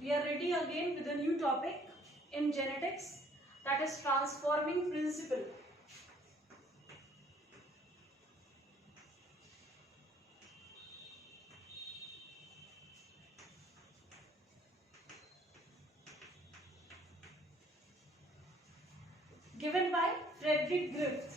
we are ready again with a new topic in genetics, that is transforming principle. Given by Frederick Griffith.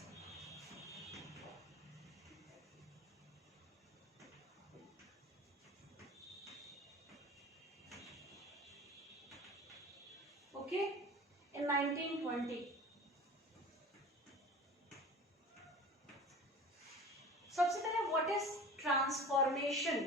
Okay, in 1920. सबसे पहले what is transformation?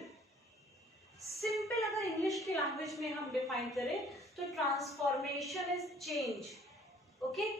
Simple अगर English की language में हम define करें तो transformation is change. Okay,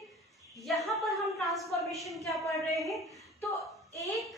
यहां पर हम ट्रांसफॉर्मेशन क्या पढ़ रहे हैं? तो एक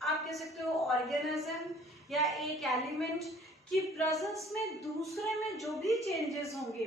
आप कह सकते हो ऑर्गेनिज्म या एक एलिमेंट की प्रेजेंस में दूसरे में जो भी चेंजेस होंगे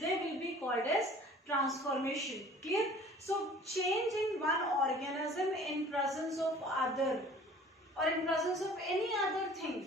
they will be called as transformation. Clear? So change in one organism in presence of other or in presence of any other thing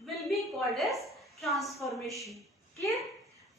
will be called as transformation. Clear?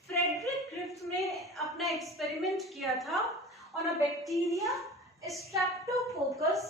Frederick Griffith ने अपना experiment किया था on a bacteria Streptococcus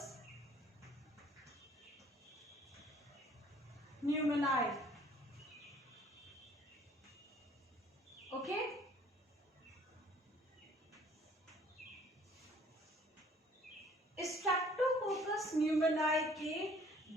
pneumoniae. Okay? Streptococcus pneumoniae के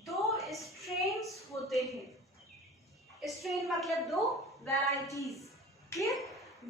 दो strains होते हैं. Strain मतलब दो varieties. Clear?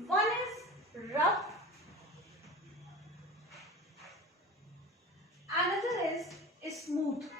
One is rough, another is smooth.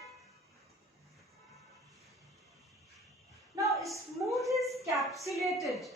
Now smooth is capsulated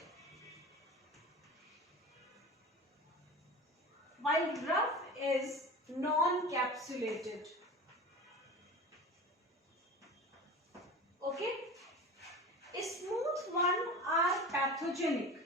while rough is non-capsulated. Okay, smooth one are pathogenic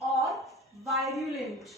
or virulent,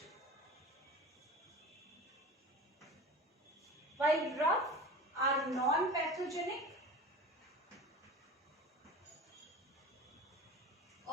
while rough are non-pathogenic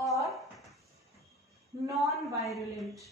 or non-virulent.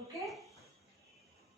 Okay,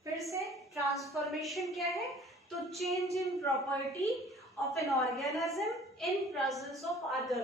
फिर से transformation क्या है? तो change in property of an organism in presence of other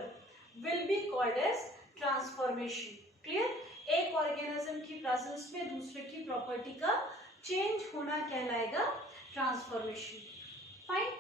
will be called as transformation. Clear? एक organism की presence में दूसरे की प्रॉपर्टी का चेंज होना कहलाएगा ट्रांसफॉर्मेशन. फाइन.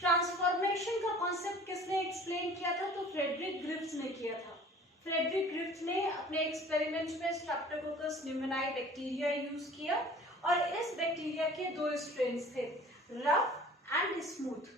ट्रांसफॉर्मेशन का कॉन्सेप्ट किसने एक्सप्लेन किया था? तो फ्रेडरिक ग्रिफ्थ ने किया था. फ्रेडरिक ग्रिफ्थ ने अपने एक्सपेरिमेंट में स्ट्रेप्टोकोकस न्यूमोनाई बैक्टीरिया यूज किया और इस बैक्टीरिया के दो स्ट्रेन्स थे, rough and smooth.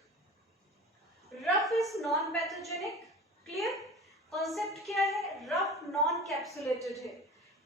Rough is non pathogenic. Clear? Concept क्या है? रफ नॉन कैप्सुलेटेड है,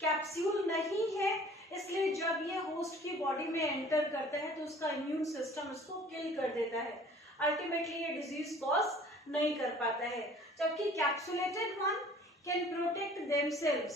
कैप्सूल नहीं है, इसलिए जब ये होस्ट की बॉडी में एंटर करता है तो उसका इम्यून सिस्टम इसको किल कर देता है. अल्टीमेटली ये डिजीज कॉज नहीं कर पाता है. जबकि capsulated one can protect themselves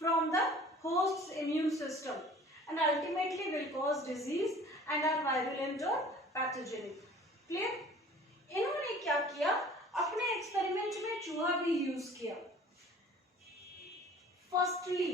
from the host's immune system and ultimately will cause disease and are virulent or pathogenic. Clear? इन्होंने क्या किया? अपने एक्सपेरिमेंट में चूहा भी यूज किया. Firstly,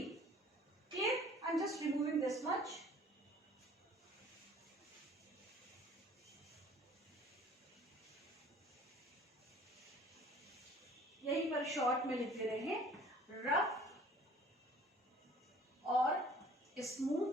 clear? I'm just removing this much. यहीं पर शॉर्ट में लिख दे रहे हैं, रफ और स्मूथ,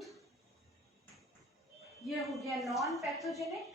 ये हो गया नॉन पैथोजेनिक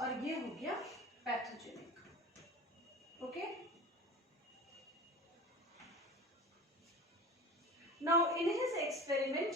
और ये हो गया pathogenic. Okay, now in his experiment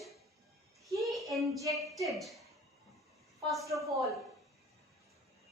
he injected first of all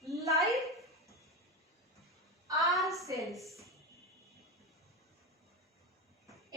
live R cells,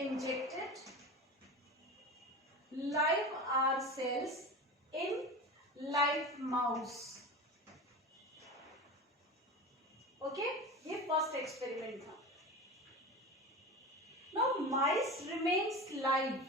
injected live R cells in live mouse. Okay, ये फर्स्ट एक्सपेरिमेंट था. Now mice remains live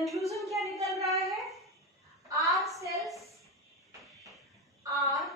conclusion क्या निकल रहा है? R cells are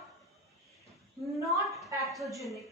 not pathogenic.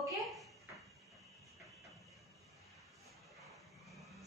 Okay.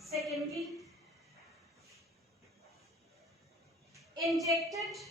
Secondly, injected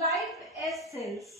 live S cells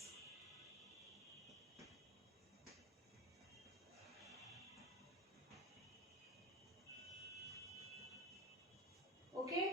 okay,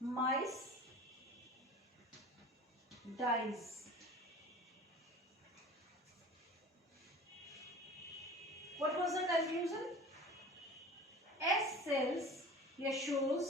mice dies. What was the conclusion? S cells here shows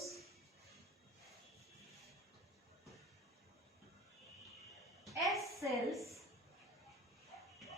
S cells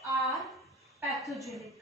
are pathogenic.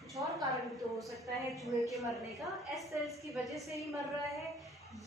कुछ और कारण भी तो हो सकता है चूहे के मरने का. एस सेल्स की वजह से ही मर रहा है,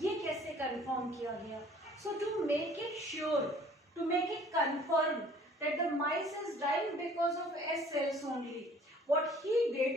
ये कैसे कंफर्म किया गया? So to make it sure, to make it confirm that the mice is dying because of S cells only, what he did,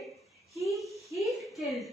he killed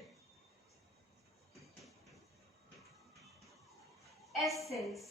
S cells,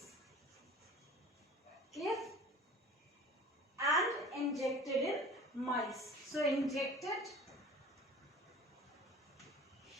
clear, and injected in mice. So injected,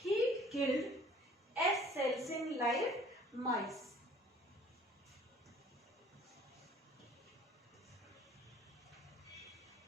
he killed S cells in live mice.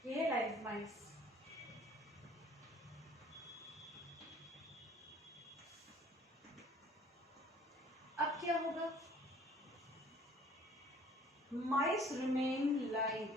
ये live mice. अब क्या होगा? Mice remain live.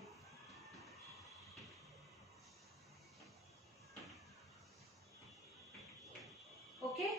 Okay.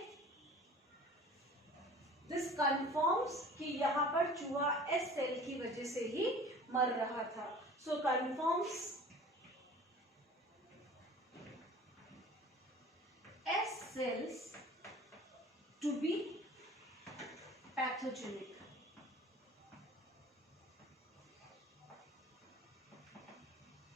This confirms कि यहाँ पर चूहा S cell की वजह से ही मर रहा था. सो confirms S cells to be pathogenic.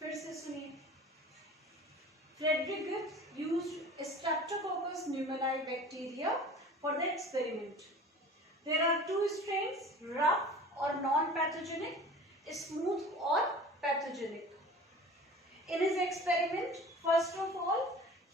फिर से सुनिए. Frederick Griff used Streptococcus pneumoniae bacteria for the experiment. There are two strains, rough or non-pathogenic, smooth or pathogenic. In his experiment, first of all,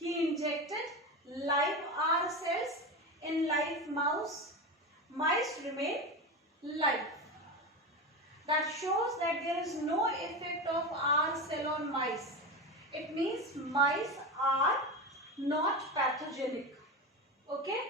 he injected live R cells in live mouse. Mice remain live. That shows that there is no effect of R cell on mice. It means mice are not pathogenic. Okay?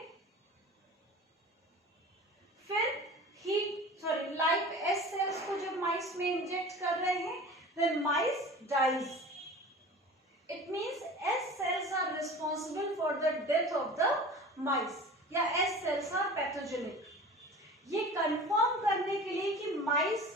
फिर live S cells को जब mice में inject कर रहे हैं, then mice dies. It means S cells are responsible for the death of the mice. या S cells are pathogenic. ये confirm करने के लिए कि mice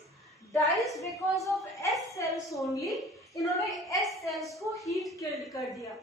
dies because of S cells only, इन्होंने S cells को heat killed कर दिया.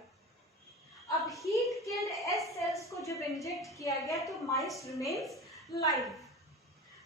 अब heat killed S cells को जब inject किया गया तो mice remains live.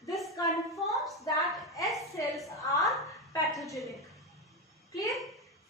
This confirms that S cells are pathogenic. Clear?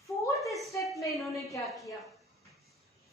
Fourth step में इन्होंने क्या किया?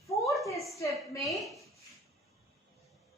फोर्थ स्टेप में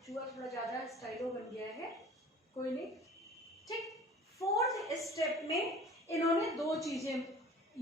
चूहा थोड़ा ज्यादा स्टाइलो बन गया है, कोई नहीं, ठीक. फोर्थ स्टेप में इन्होंने दो चीजें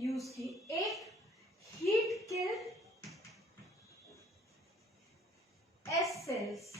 यूज की. एक, हीट किल्ड एस सेल्स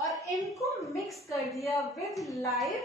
और इनको मिक्स कर दिया with live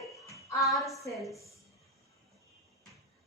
R cells.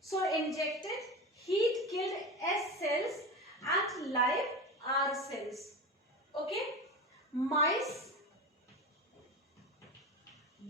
So injected heat killed S cells and live R cells. Okay? Mice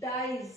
dies.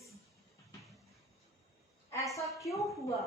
ऐसा क्यों हुआ?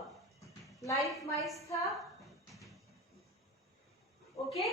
लाइव माइस था. ओके.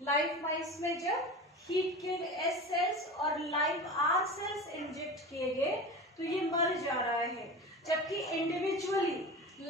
लाइव माइस में जब हीट किल्ड एस सेल्स और लाइव आर सेल्स इंजेक्ट किए गए तो ये मर जा रहा है, जबकि individually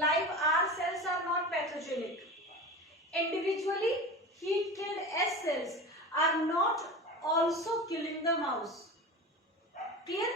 live R cells are not pathogenic. Individually, heat killed S cells are not also killing the mouse. Clear?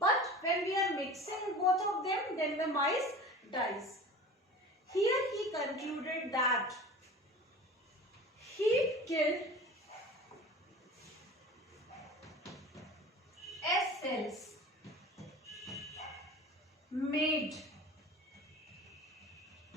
but when we are mixing both of them, then the mice dies. Here he concluded that heat killed S cells made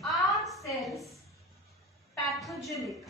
R cells pathogenic.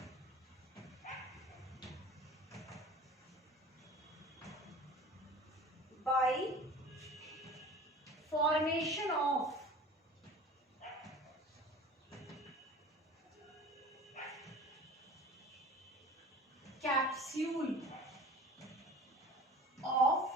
By formation of capsule of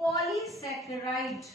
polysaccharide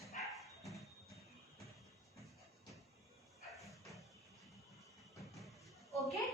okay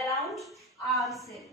around R cell.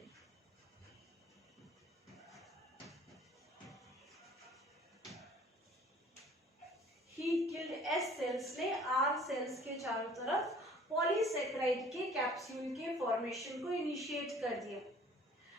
Heat killed S cells ने R cells के चारों तरफ polysaccharide के capsule के formation को initiate कर दिया.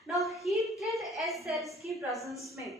Now heat killed S cells की प्रेजेंस में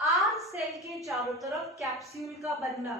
आर सेल के चारों तरफ कैप्सूल का बनना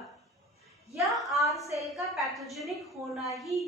या आर सेल का पैथोजेनिक होना ही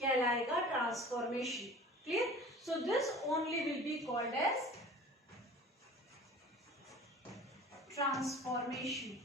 कहलाएगा transformation. Clear? So this only will be called as transformation.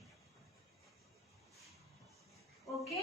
Okay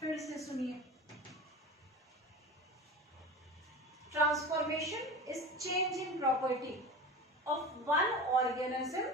फिर से सुनिए. Transformation is change in property of one organism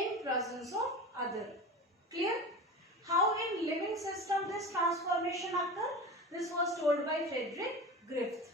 in presence of other. Clear? How in living system this transformation occur? This was told by Frederick Griffith,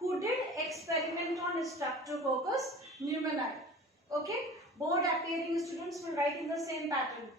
who did experiment on Streptococcus pneumoniae. Okay? Board appearing students will write in the same pattern.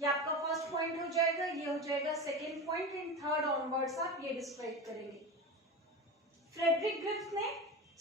ये आपका first point हो जाएगा, ये हो जाएगा second point, and third onwards आप ये describe करेंगे. फ्रेडरिक ग्रिफ्थ ने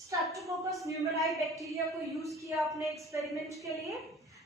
स्ट्रेप्टोकोकस न्यूमोनाई बैक्टीरिया को यूज किया अपने एक्सपेरिमेंट के लिए,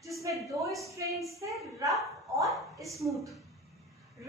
जिसमें दो स्ट्रेन्स थे, रफ और स्मूथ.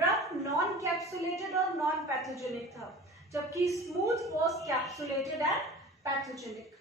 रफ नॉन कैप्सुलेटेड और नॉन पैथोजेनिक था, जबकि smooth was capsulated and pathogenic.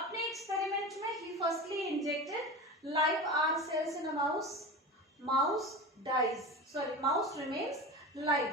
अपने एक्सपेरिमेंट में ही firstly injected live R sales in a mouse. Mouse dies, sorry mouse remains live.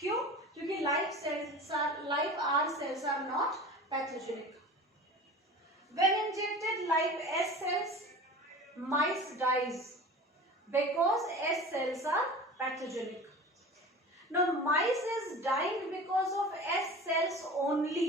क्यों? क्योंकि live R cells are not pathogenic. When injected live S cells, mice dies because S cells are pathogenic. Now mice is dying because of S cells only.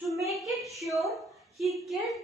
To make it sure, he killed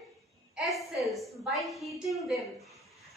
S cells by heating them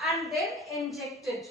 and then injected.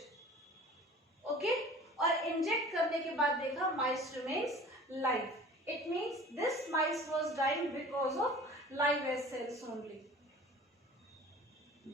Okay? और inject करने के बाद देखा mice remains live. It means this mice was dying because of live S cells only.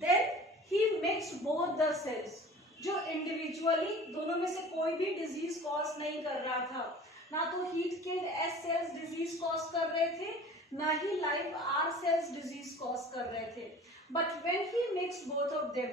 Then he mixed both the cells, जो individually दोनों में से कोई भी डिजीज कॉज नहीं कर रहा था. ना तो heat killed S cells disease cause कर रहे थे, ना ही live R cells disease cause कर रहे थे. But when he mixed both of them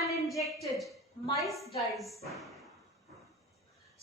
and injected, mice dies.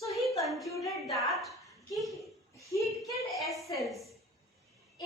So he concluded that heat-killed S cells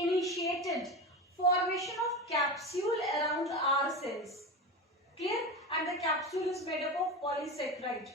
initiated formation of capsule around R cells. Clear? And the capsule is made up of polysaccharide.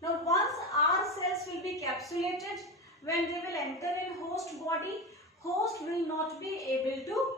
Now once R cells will be capsulated, when they will enter in host body, host will not be able to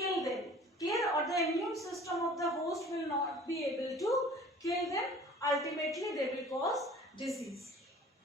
kill them. Clear? Or the immune system of the host will not be able to kill them. Ultimately they will cause disease.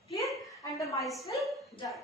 Clear? And the mice will die.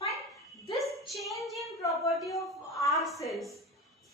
Fine. This change in property of R cells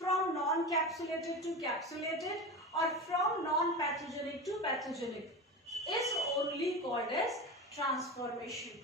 from non-capsulated to capsulated or from non-pathogenic to pathogenic is only called as transformation.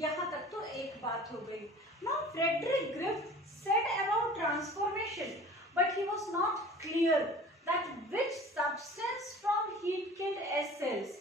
यहाँ तक तो एक बात हो गई. Now Frederick Griffith said about transformation, but he was not clear that which substance from heat-killed S cells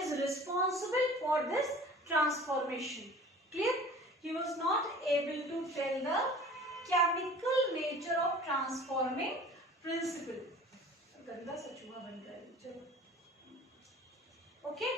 is responsible for this transformation. Clear? He was not able to tell the chemical nature of transforming principle. गंदा सा चूहा बन गया. चलो. Okay?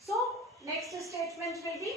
So next statement will be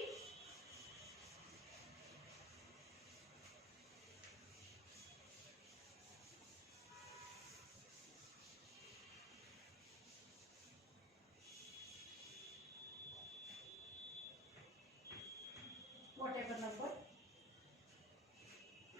whatever number.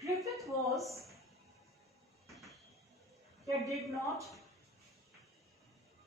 Griffith did not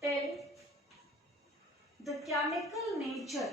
tell the chemical nature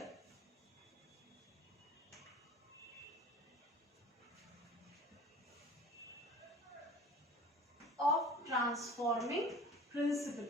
of transforming principle.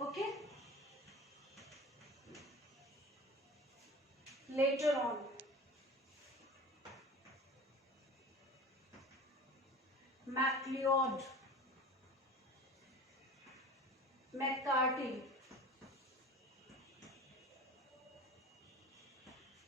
Okay. Later on, MacLeod, McCarty,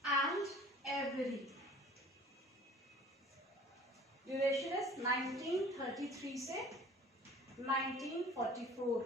and Avery. Duration is 1933 से 1944.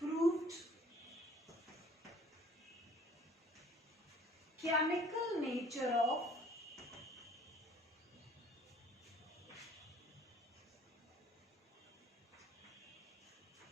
Proved chemical nature of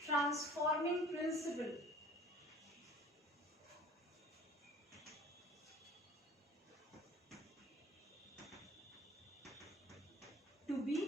transforming principle. To be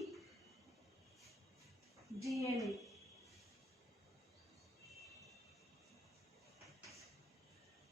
DNA.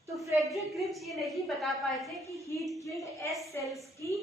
तो Frederick grips ये नहीं बता पाए थे कि heat killed S cells की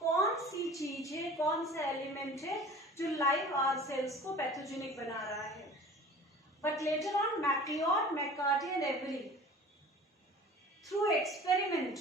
कौन सी चीज है, कौन सा एलिमेंट है जो लाइव आर सेल्स को पैथोजेनिक बना रहा है. But later on MacLeod, McCarty and Avery through experiment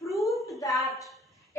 proved that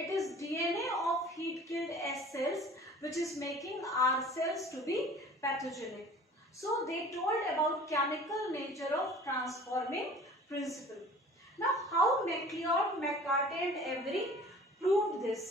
it is DNA of heat killed S cells which is making our cells to be pathogenic. So they told about chemical nature of transforming principle. Now how MacLeod, McCarty and Avery proved this?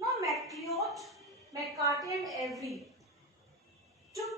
Now MacLeod, McCarty and Avery took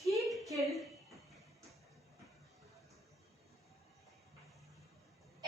heat killed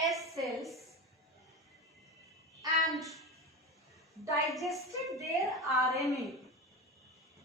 S cells and digested their RNA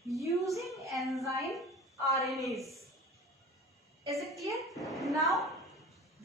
using enzyme RNase. Is it clear? Now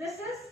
this is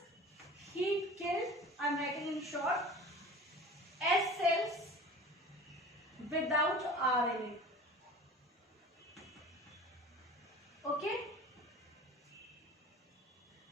heat killed, I am writing in short, S cells without RNA. Okay?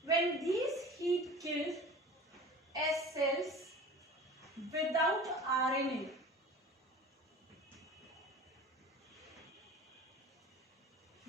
When these heat killed S cells without RNA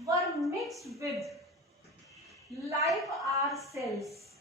were mixed with live R cells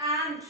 and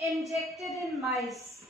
injected in mice,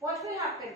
what will happen?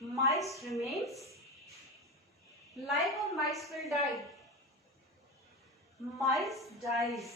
Mice remains live or mice will die? Mice dies.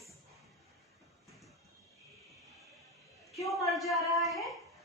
क्यों मर जा रहा है?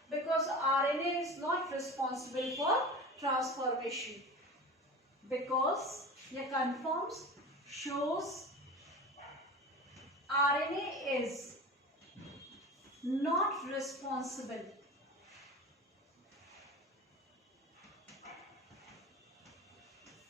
Because RNA is not responsible for transformation. Because ये confirms, shows RNA is not responsible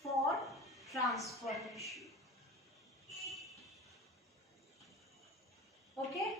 for transformation. Okay?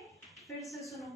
फिर से सुनो.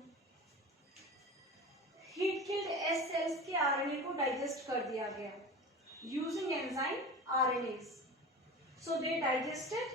Heat killed S sales के आरएनए को डाइजेस्ट कर दिया गया using enzyme RNS. So they digested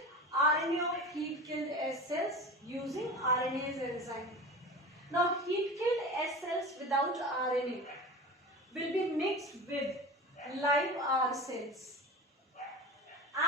RNA of heat killed S cells using RNase enzyme. Now heat killed S cells without RNA will be mixed with live R cells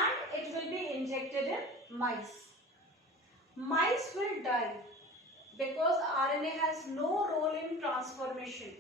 and it will be injected in mice. Mice will die because RNA has no role in transformation.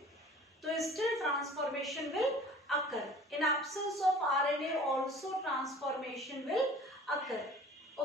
So still transformation will occur. In absence of RNA also transformation will occur.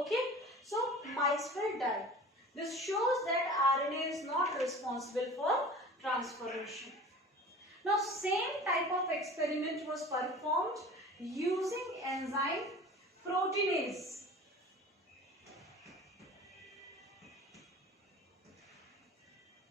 Okay? So mice will die. This shows that RNA is not responsible for transformation. Now same type of experiment was performed using enzyme proteinase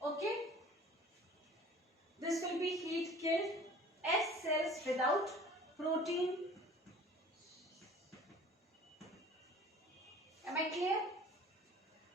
Okay, this will be heat killed S cells without protein. Am I clear?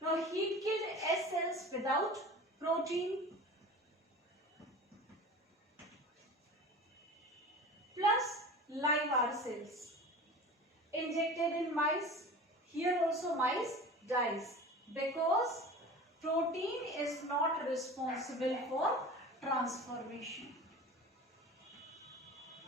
Now heat killed S cells without protein plus live R cells injected in mice. Here also mice dies because protein is not responsible for transformation.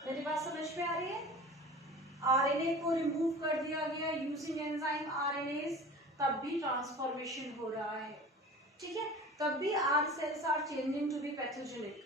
मेरी बात समझ में आ रही है? RNA को remove कर दिया गया यूजिंग एंजाइम आरएनएज, तब भी ट्रांसफॉर्मेशन हो रहा है. ठीक है, तब भी R cells are changing to be pathogenic.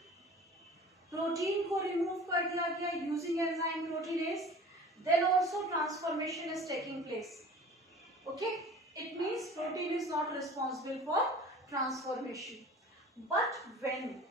Protein को रिमूव कर दिया गया using enzyme proteinase, then also transformation is taking place. Okay, it means protein is not responsible for transformation. But when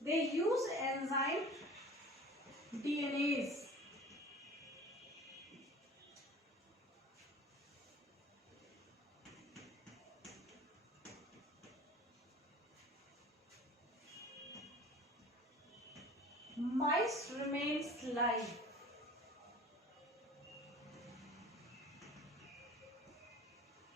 they use enzyme DNAs, mice remains live.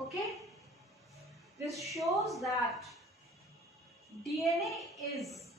Okay, this shows that DNA is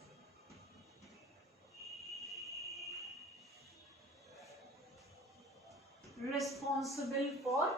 responsible for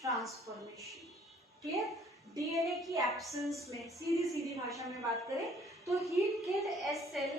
transformation. Clear? DNA की absence में सीधी सीधी भाषा में बात करें तो heat killed S cell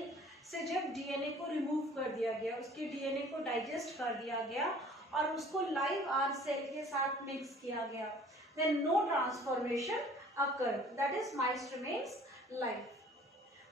से जब DNA को रिमूव कर दिया गया, उसके डीएनए को डाइजेस्ट कर दिया गया और उसको लाइव आर सेल के साथ मिक्स किया गया, then no transformation occurred, that is mice remains live.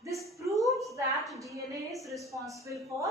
This proves that DNA is responsible for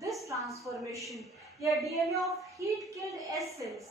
this transformation. Here DNA of heat killed S cells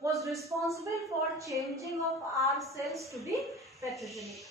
was responsible for changing of R cells to be pathogenic.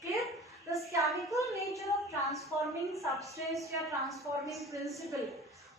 Clear? The chemical nature of transforming substance या transforming principle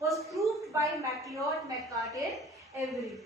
was proved by MacLeod, McCart and Avery.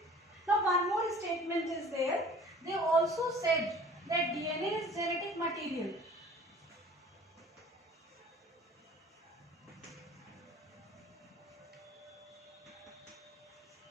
Now one more statement is there. They also said that DNA is genetic material.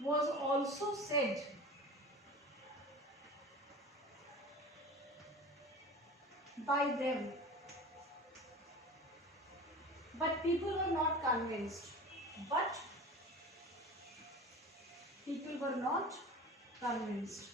Was also said by them, but people were not convinced. But people were not convinced.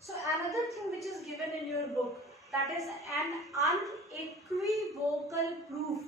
So another thing which is given in your book, that is an unequivocal proof.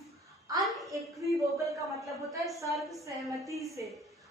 Unequivocal का मतलब होता है सर्व सहमति से,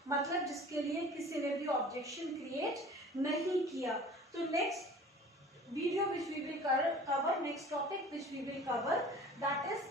मतलब जिसके लिए किसी ने भी ऑब्जेक्शन क्रिएट नहीं किया. तो next video which we will cover, next topic which we will cover, that is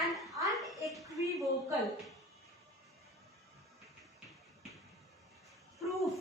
an unequivocal proof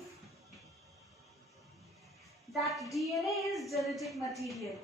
that DNA is genetic material.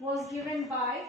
Was given by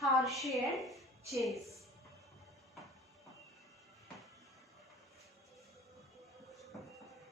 Hershey and Chase.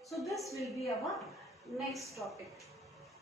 So this will be our next topic.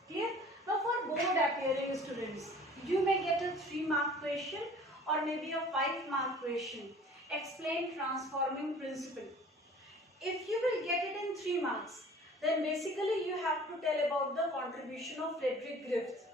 Clear? Now for board appearing students, you may get a 3-mark question or maybe a 5-mark question. Explain transforming principle. If you will get it in 3 marks, then basically you have to tell about the contribution of Frederick Griffith.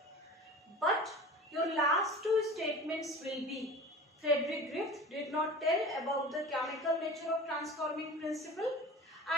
But your last 2 statements will be Frederick Griffith did not tell about the chemical nature of transforming principle,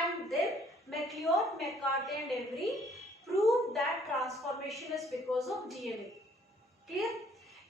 and then MacLeod, McCart and Avery proved that transformation is because of DNA. Clear?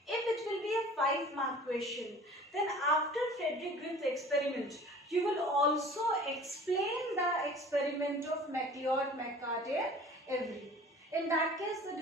If it will be a 5-mark question, then after Frederick Griffith experiment, you will also explain the experiment of MacLeod, McCart and Avery. In that case, the